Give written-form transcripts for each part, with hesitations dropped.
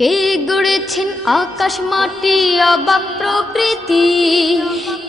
কে গড়েছেন আকাশ মাটি অবাক প্রকৃতি,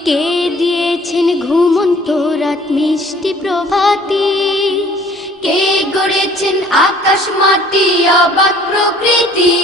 কে দিয়েছেন ঘুমন্ত রাত মিষ্টি প্রভাতি। কে গড়েছেন আকাশ মাটি অবাক প্রকৃতি,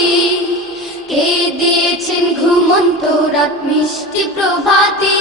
কে দিয়েছেন ঘুমন্ত রাত মিষ্টি প্রভাতি।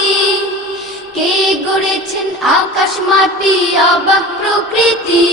কে গড়েছেন আকাশ মাটি অবাক প্রকৃতি,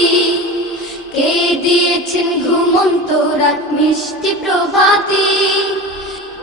কে দিয়েছেন ঘুমন্ত রাত মিষ্টি প্রভাতি।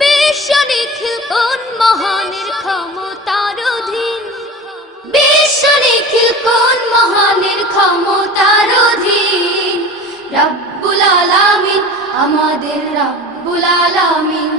বিশ্ব নিখিল কোন মহানের ক্ষমতার অধীন, বিশ্ব নিখিল কোন মহানের ক্ষমতার অধীন। রব্বুল আলামিন আমাদের রব্বুল আলামিন,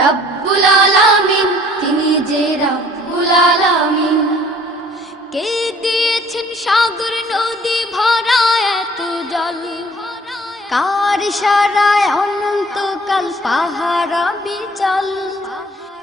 রব্বুল আলামিন তিনি যে রব্বুল আলামিন। কে দিয়েছেন সাগর নদী ভরা এত জল, কার ইশারায় অনন্তকাল পাহাড় বিচল।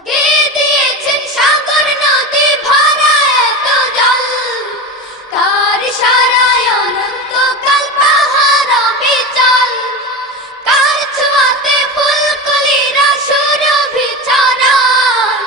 কে দিয়েছেন সাগর নদী ভরা এত জল, কার ইশারায় অনন্তকাল পাহাড় বিচল। কার ছোঁয়াতে ফুলকলিরা সুরভি ছড়ায়,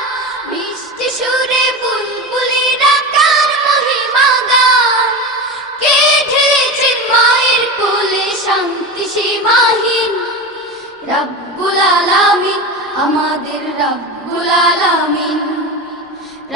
মিষ্টি সুরে বুলবুলিরা কার মহিমা গায়। কে ঢেলেছেন মায়ের কোলে শান্তি সীমাহীন, রব্বুল আলামিন আমাদের রব্বুল আলামিন,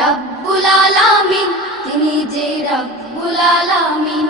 রব্বুল আলামিন তিনি যে রব্বুল আলামিন।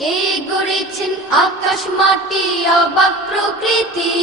কে গড়েছেন আকাশ মাটি অবাক প্রকৃতি,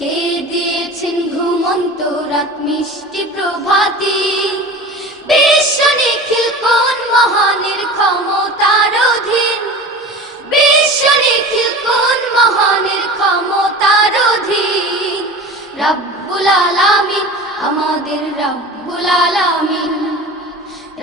কে দিয়েছেন ঘুমন্ত রাত মিষ্টি প্রভাতি। বিশ্ব নিখিল কোন মহানের ক্ষমতার অধীন, বিশ্ব নিখিল কোন মহানের ক্ষমতার অধীন। রব্বুল আলামিন আমাদের রব্বুল আলামিন,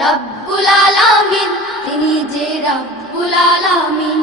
রব্বুল আলামিন তিনি যে রব্বুল আলামিন।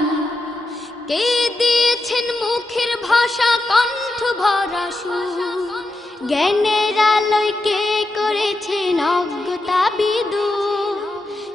কে দিয়েছেন মুখের ভাষা কণ্ঠ ভরা সুর, জ্ঞানের আলোয় কে করেছেন অজ্ঞতা বিদূর।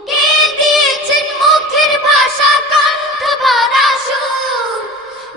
কে দিয়েছেন মুখের ভাষা কণ্ঠ ভরা সুর,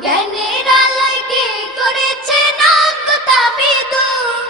জ্ঞানের আলোয় কে করেছেন অজ্ঞতা বিদূর।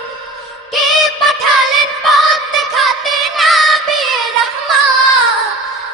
কে পাঠালেন পথ দেখাতে নবী রাহমাত,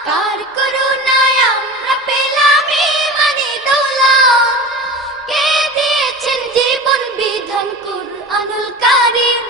কার করুণায় আমরা পেলাম ঈমানি দৌলত। কে দিয়েছেন জীবন বিধান কুরআনুল কারীম,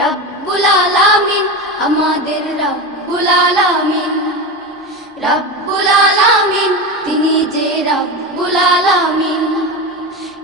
রব্বুল আলামিন আমাদের রব্বুল আলামিন, রব্বুল আলামিন তিনি যে রব্বুল আলামিন।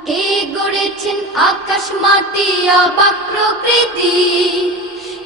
কে গড়েছেন আকাশ মাটি অবাক প্রকৃতি,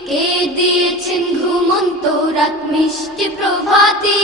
কে দিয়েছেন ঘুমন্ত রাত মিষ্টি প্রভাতি।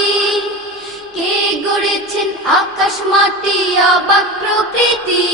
কে গড়েছেন আকাশ মাটি অবাক প্রকৃতি,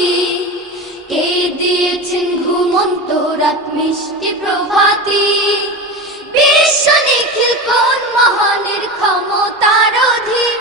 কে দিয়েছেন ঘুমন্ত রাত মিষ্টি প্রভাতি। বিশ্ব নিখিল কোন মহানের ক্ষমতার অধীন,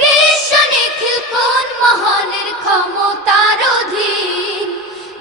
বিশ্ব নিখিল কোন মহানের ক্ষমতার অধীন।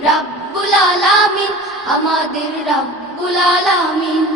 রব্বুল আলামিন আমাদের রব্বুল আলামিন,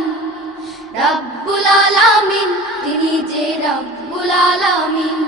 রব্বুল আলামিন তিনি যে রব্বুল আলামিন,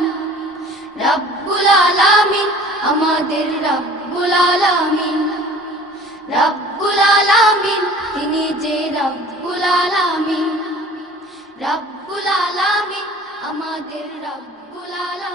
রব্বুল আলামিন আমাদের রব্বুল আলামিন, রব্বুল আলামিন তিনি যে রব্বুল আলামিন, রব্বুল আলামিন আমাদের রব্বুল আলামিন।